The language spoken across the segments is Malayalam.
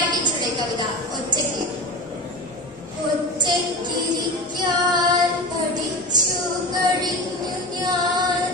ദീപായി ടീച്ചറുടെ കവിത ഒറ്റയ്ക്ക്. ഒറ്റയ്ക്കിരിക്കാൻ പഠിച്ചു കഴിഞ്ഞു ഞാൻ,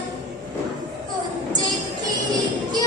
ഒറ്റയ്ക്കിരിക്കാൻ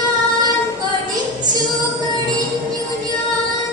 പഠിച്ചു കഴിഞ്ഞു ഞാൻ.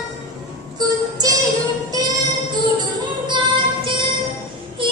കുറ്റിരുട്ടിൽ കൊടുങ്കാറ്റ്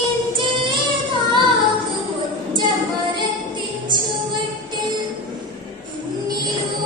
എന്റേതാകും ഒറ്റ മരത്തിൻ ചുവട്ടിൽ. പിന്നിലൂടെത്തുന്ന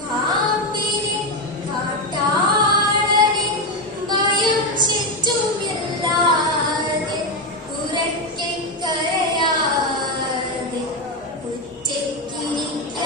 പാമ്പിനെ കാട്ടാളനെ ഭയം ചുറ്റുമില്ലാതെ ഉറക്കെ കരയാതെ ഒറ്റയ്ക്കിരിക്കാൻ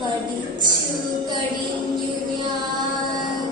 പഠിച്ചു കഴിഞ്ഞു ഞാൻ.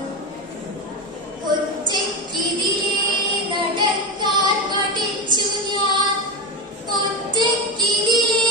ഒറ്റയ്ക്കിതിലേ നടക്കാൻ പഠിച്ചു ഞാൻ, ഒറ്റയ്ക്കിതിലേ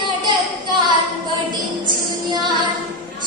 നടക്കാൻ പഠിച്ചു ഞാൻ.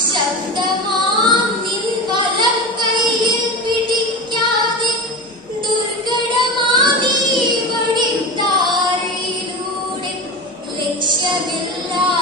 ശബ്ദമാം നിൻ വലം കയ്യിൽ പിടിക്കാതെ ദുർഘടമാമീ വഴിത്താരയിലൂടെ ലക്ഷ്യമില്ലാതെ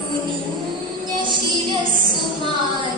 കുനിഞ്ഞ ശിരസ്സുമായി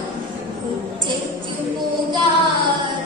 ഒറ്റയ്ക്കു പോകാൻ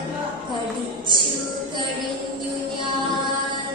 പഠിച്ചു കഴിഞ്ഞു ഞാൻ.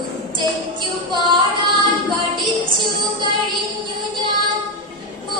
ഒറ്റയ്ക്കു പാടാൻ പഠിച്ചു കഴിഞ്ഞു ഞാൻ,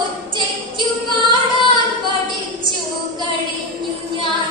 ഒറ്റയ്ക്കു പാടാൻ പഠിച്ചു കഴിഞ്ഞു ഞാൻ.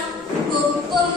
ഒപ്പം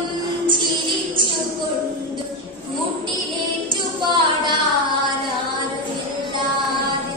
ചിരിച്ചുകൊണ്ട് കൂട്ടിലേറ്റു പാടാൻ ആരുമില്ലാതെ,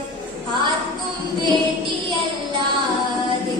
ആർക്കും വേണ്ടിയല്ലാതെ,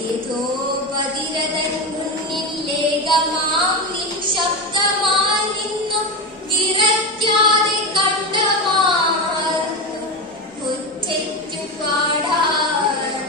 ഏതോ പതിരതൻ മുന്നിൽ ലേഖമാം നിൻ ശബ്ദമായി നിന്നും വിറയ്ക്കാതെ കണ്ടമാർന്നു ഒറ്റയ്ക്കു പാടാൻ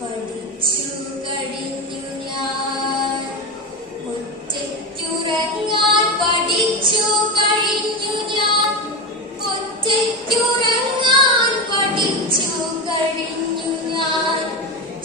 പഠിച്ചു കഴിഞ്ഞു ഞാൻ. ഒറ്റയ്ക്കുറങ്ങാൻ പഠിച്ചു കഴിഞ്ഞു ഞാൻ, ഒറ്റയ്ക്കുറങ്ങാൻ പഠിച്ചു കഴിഞ്ഞു ഞാൻ.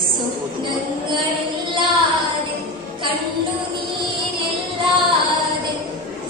സ്വപ്നങ്ങളില്ലാതെ കണ്ണുനീരില്ലാതെ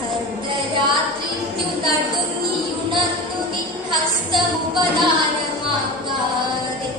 അർദ്ധരാത്രിക്കു നടുങ്ങിയുണർന്നു നിൻ ഹസ്തമുപദാനമാക്കാതെ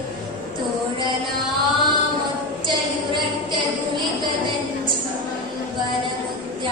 തോഴനാമൊറ്റയുറക്ക ഗുളികതൻ ചുംബനമുദ്ര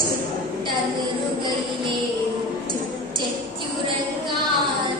ചുട്ട നെറുകയിലേറ്റുറ്റയ്ക്കുറങ്ങാൻ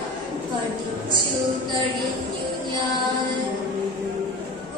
പഠിച്ചു കഴിഞ്ഞു ഞാൻ.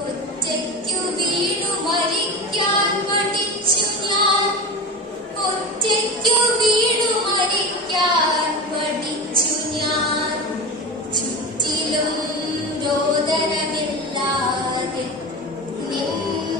ഒറ്റയ്ക്കു വീണു മരിക്കാൻ പഠിച്ചു ഞാൻ, ഒറ്റയ്ക്കു വീണു മരിക്കാൻ പഠിച്ചു ഞാൻ. ചുറ്റിലും രോദനമില്ലാതെ നിൻ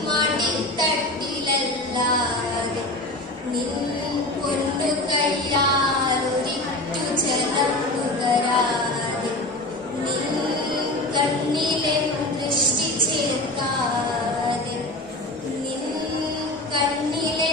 മടിത്തട്ടിലല്ലാതെ, നിൻ പൊന്നു കയ്യാൽ ഒരിറ്റു ജലം നുകരാതെ, നിൻ കണ്ണിലെ ദൃഷ്ടി ചേർക്കാതെ, നിൻ കണ്ണിലെ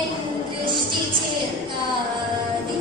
ദൃഷ്ടി ചേർക്കാതെ,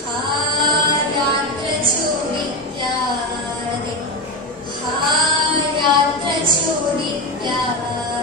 ഹാ യാത്ര ചോദിക്കാതെ, ഹാ യാത്ര ചോദിക്കാതെ